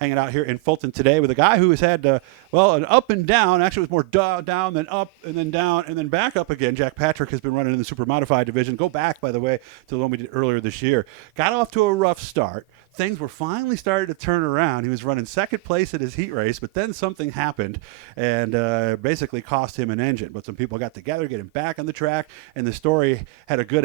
hanging out here in Fulton today with a guy who has had, an up and down. Actually, it was more down than up, and then down, and then back up again. Jack Patrick has been running in the super modified division. Go back, by the way, to the one we did earlier this year. Got off to a rough start. Things were finally starting to turn around. He was running second place at his heat race, but then something happened and basically cost him an engine. But some people got together, get him back on the track, and the story had a good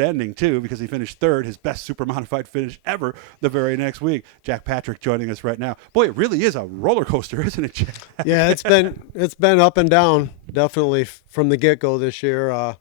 ending, too, because he finished third, his best super modified finish ever the very next week. Jack Patrick joining us right now. Boy, it really is a roller coaster, isn't it, Jack? Yeah, it's been up and down, definitely, from the get-go this year.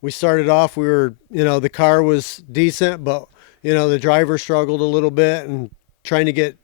We started off, the car was decent, but the driver struggled a little bit and trying to get,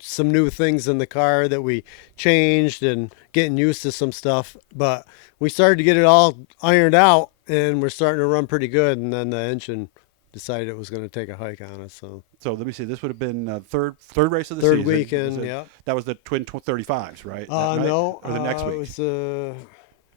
some new things in the car that we changed and getting used to some stuff. But we started to get it all ironed out and we're starting to run pretty good. And then the engine decided it was going to take a hike on us. So let me see. This would have been third race of the third season. Weekend, yeah. That was the twin 35s, right? No. Or the next week? It was,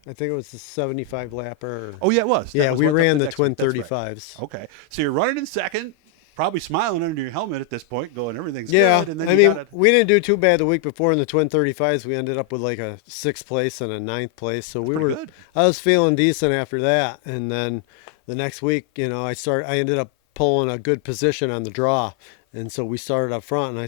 I think it was the 75 lapper. Oh, yeah, it was. We ran the twin 35s. Right. Okay. So you're running in second. Probably smiling under your helmet at this point, going, everything's good. And then we didn't do too bad the week before in the twin 35s. We ended up with like a 6th place and a 9th place. So good. I was feeling decent after that. And then the next week, I ended up pulling a good position on the draw. And so we started up front and I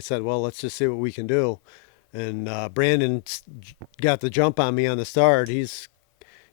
said, well, let's just see what we can do. And Brandon got the jump on me on the start. He's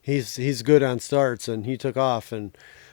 good on starts and he took off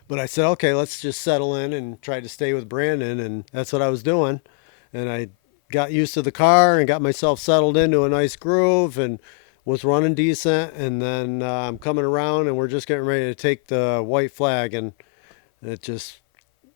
But I said, okay, let's just settle in and try to stay with Brandon. And that's what I was doing. And I got used to the car and got myself settled into a nice groove and was running decent. And then I'm coming around and we're just getting ready to take the white flag. And it just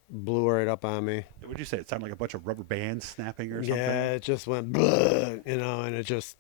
blew right up on me. What did you say? It sounded like a bunch of rubber bands snapping or something? Yeah, it just went, and it just,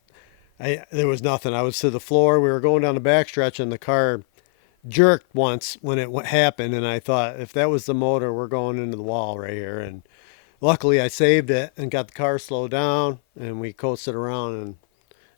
there was nothing. I was to the floor. We were going down the backstretch and the car jerked once when it happened, and I thought, if that was the motor, we're going into the wall right here. And luckily I saved it and got the car slowed down and we coasted around and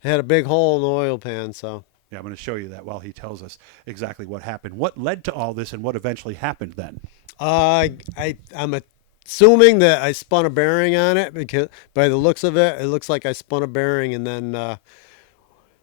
had a big hole in the oil pan. So yeah, I'm going to show you that while he tells us exactly what happened. What led to all this and what eventually happened then? I'm assuming that I spun a bearing on it, because by the looks of it, it looks like I spun a bearing, and then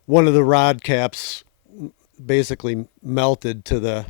one of the rod caps basically melted to the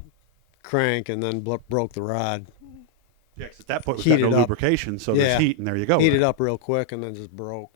crank and then broke the rod. Yeah, 'cause at that point we've got no lubrication, so there's heat, and there you go. Heated up real quick and then just broke.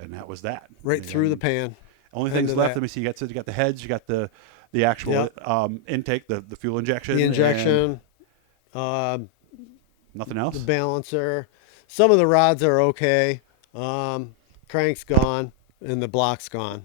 And that was that. Right through the pan. Only things left, let me see, you got the heads, you got the actual intake, the fuel injection. The injection. Nothing else? The balancer. Some of the rods are okay. Crank's gone and the block's gone.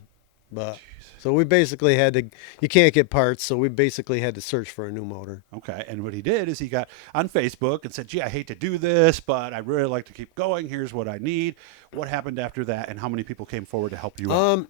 But so we basically had to, you can't get parts, so we basically had to search for a new motor. Okay, and what he did is he got on Facebook and said, gee, I hate to do this, but I'd really like to keep going. Here's what I need. What happened after that, and how many people came forward to help you out?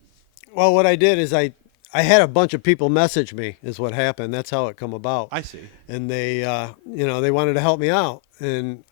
Well, what I did is I had a bunch of people message me is what happened. That's how it come about. I see. And they, they wanted to help me out. And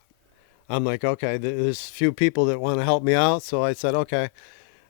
I'm like, okay, there's a few people that want to help me out. So I said, okay,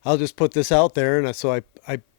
I'll just put this out there. And so I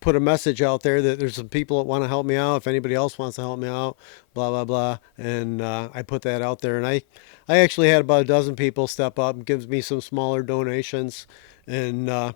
put a message out there that there's some people that want to help me out. If anybody else wants to help me out, blah, blah, blah. And I put that out there. And I actually had about a dozen people step up and give me some smaller donations. And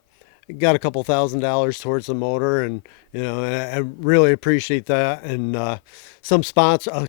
got a couple $1,000s towards the motor, and I really appreciate that. And a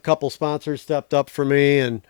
couple sponsors stepped up for me, and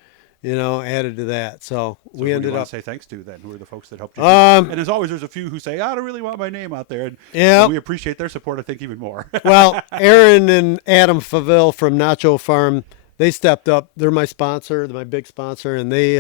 added to that. So we ended up. Say thanks to then. Who are the folks that helped you? And as always, there's a few who say, I don't really want my name out there, and we appreciate their support. I think even more. Well, Aaron and Adam Faville from Nacho Farm, they stepped up. They're my sponsor, my big sponsor, and they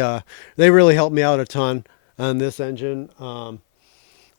really helped me out a ton on this engine.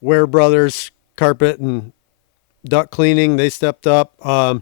Ware Brothers Carpet and Duct Cleaning, they stepped up. I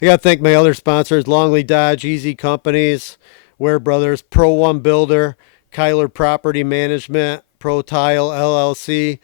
got to thank my other sponsors, Longley Dodge, Easy Companies, Ware Brothers, Pro One Builder, Kyler Property Management, Pro Tile LLC,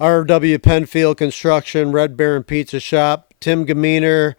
RW Penfield Construction, Red Baron Pizza Shop, Tim Gaminer,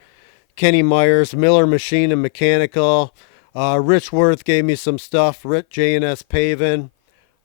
Kenny Myers, Miller Machine and Mechanical, Rich Worth gave me some stuff, Rich J&S Paving,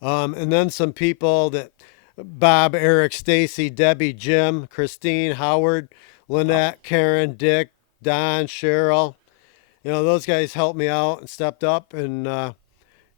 and then some people that Bob, Eric, Stacy, Debbie, Jim, Christine, Howard, Lynette, Karen, Dick, Don, Cheryl. Those guys helped me out and stepped up, and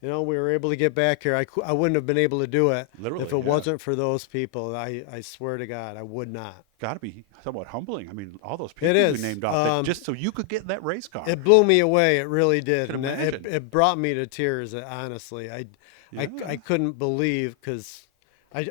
we were able to get back here. I wouldn't have been able to do it Literally, if it yeah. wasn't for those people. I swear to God, I would not. Got to be somewhat humbling. I mean, all those people It is. you named off that just so you could get in that race car. It blew me away. It really did. Can And imagine. it brought me to tears, honestly. I Yeah. couldn't believe because I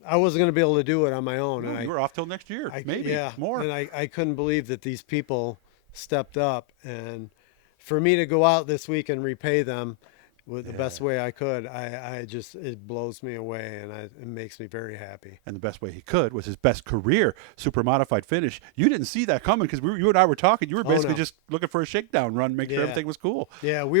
wasn't going to be able to do it on my own. No, And you were off till next year, maybe yeah, more. And I couldn't believe that these people stepped up. And for me to go out this week and repay them with the best way I could, it blows me away, and it makes me very happy. And the best way he could was his best career super modified finish. You didn't see that coming because you and I were talking. You were basically no. just looking for a shakedown run, make sure Yeah. everything was cool. Yeah, we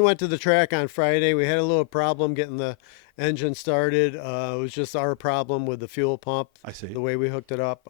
went to the track on Friday. We had a little problem getting the engine started. It was just our problem with the fuel pump. I see. The way we hooked it up.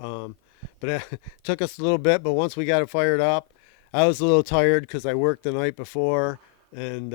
But it took us a little bit. But once we got it fired up, I was a little tired because I worked the night before, and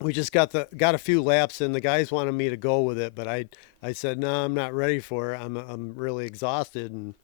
we just got a few laps in. The guys wanted me to go with it, but I said no, I'm not ready for it. I'm really exhausted,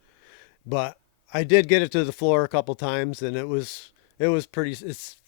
but I did get it to the floor a couple times, and it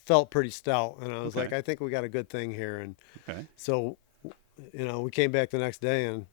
felt pretty stout, and I was Okay. like, I think we got a good thing here. And Okay. so we came back the next day, and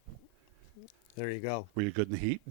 there you go. Were you good in the heat?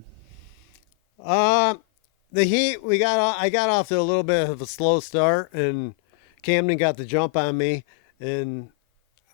The heat, I got off to a little bit of a slow start, and Camden got the jump on me, and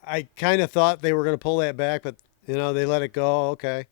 I kind of thought they were going to pull that back, but they let it go. Okay.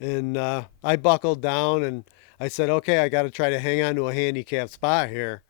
And I buckled down, and I said, okay, I got to try to hang on to a handicap spot here.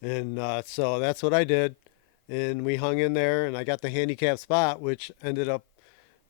And so that's what I did. And we hung in there, and I got the handicap spot, which ended up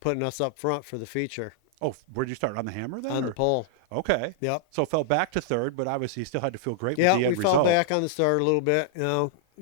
putting us up front for the feature Oh, where'd you start? On the hammer then? on or- the pole. Okay. Yep. So fell back to third, but obviously you still had to feel great Yeah, with the we end fell result. back on the start a little bit.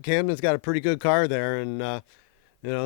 Camden's got a pretty good car there, and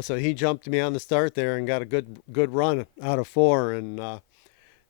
so he jumped me on the start there and got a good run out of 4. And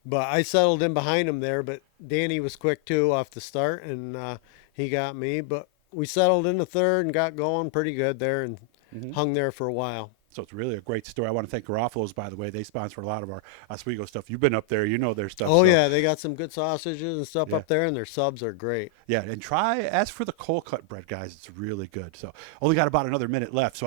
but I settled in behind him there. But Danny was quick too off the start, and he got me. But we settled into third and got going pretty good there, and hung there for a while. So it's really a great story. I want to thank Garofalo's, by the way. They sponsor a lot of our Oswego stuff. You've been up there. You know their stuff. Oh so- yeah, they got some good sausages and stuff Yeah. up there, and their subs are great. Yeah, and ask for the cold cut bread, guys. It's really good. So only got about another minute left. So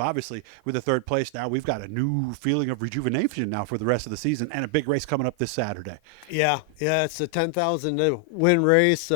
obviously with the third place now, we've got a new feeling of rejuvenation now for the rest of the season, and a big race coming up this Saturday. Yeah, it's a 10,000 to win race.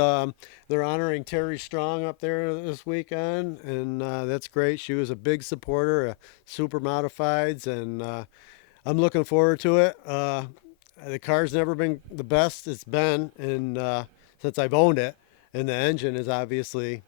They're honoring Terry Strong up there this weekend, and that's great. She was a big supporter of super modifieds, and I'm looking forward to it. The car's never been the best it's been, and since I've owned it, and the engine has obviously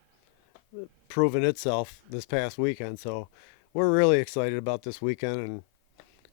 proven itself this past weekend. So we're really excited about this weekend and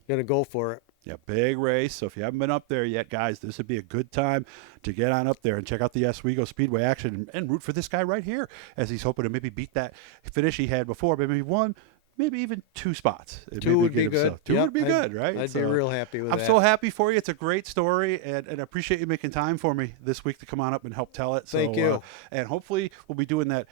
gonna go for it. Yeah, big race. So if you haven't been up there yet, guys, this would be a good time to get on up there and check out the Oswego Speedway action and root for this guy right here as he's hoping to maybe beat that finish he had before, maybe one, maybe even 2 spots. And 2 maybe would get be himself- good. 2 Yep, would be good, right? I'd be real happy with I'm that. so happy for you. It's a great story, and I appreciate you making time for me this week to come on up and help tell it. Thank you. And hopefully we'll be doing that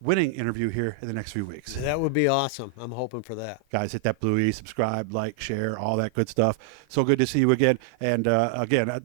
winning interview here in the next few weeks. That would be awesome. I'm hoping for that. Guys, hit that blue E, subscribe, like, share, all that good stuff. So good to see you again. And again,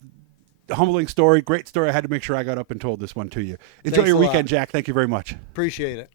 humbling story, great story. I had to make sure I got up and told this one to you. Enjoy Thanks your a lot. weekend, Jack. Thank you very much. Appreciate it.